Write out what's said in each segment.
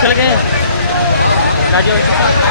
चल गए गाजियाबाद स्टेशन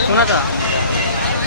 सुना था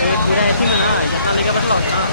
ऐसी में ना जितना लेके बदला होगा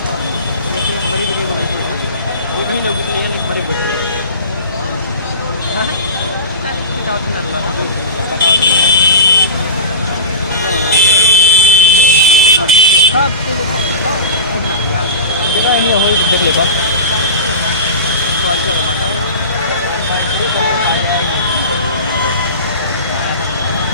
देखा नहीं हो देख लेगा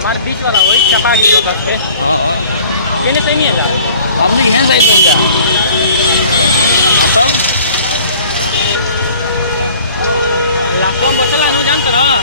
हमारे बीच वाला वही चपा की लोग के कहने सही नहीं है यार हमने यहाँ सही नहीं जा लाखों बचला नो जानता रहा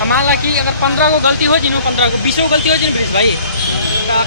हमारा कि अगर 15 को गलती हो जी नो 15 को 20 को गलती हो जी प्लीज भाई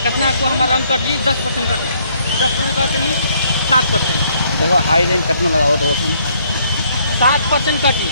कितना को हम रन कर दी 7% कटी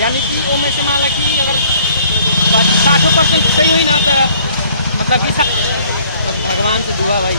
यानी कि वो में से मान ला कि अगर 60% सही हुई ना तो मतलब कि भगवान से दुआ भाई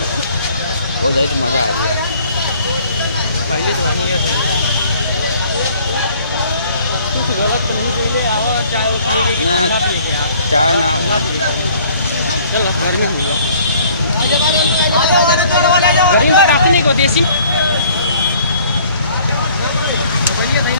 कुछ गलत तो नहीं पीले आओ चाहे वो पिएंगे कि ठंडा पिएंगे आप ठंडा पिएंगे चलो गर्मी हुई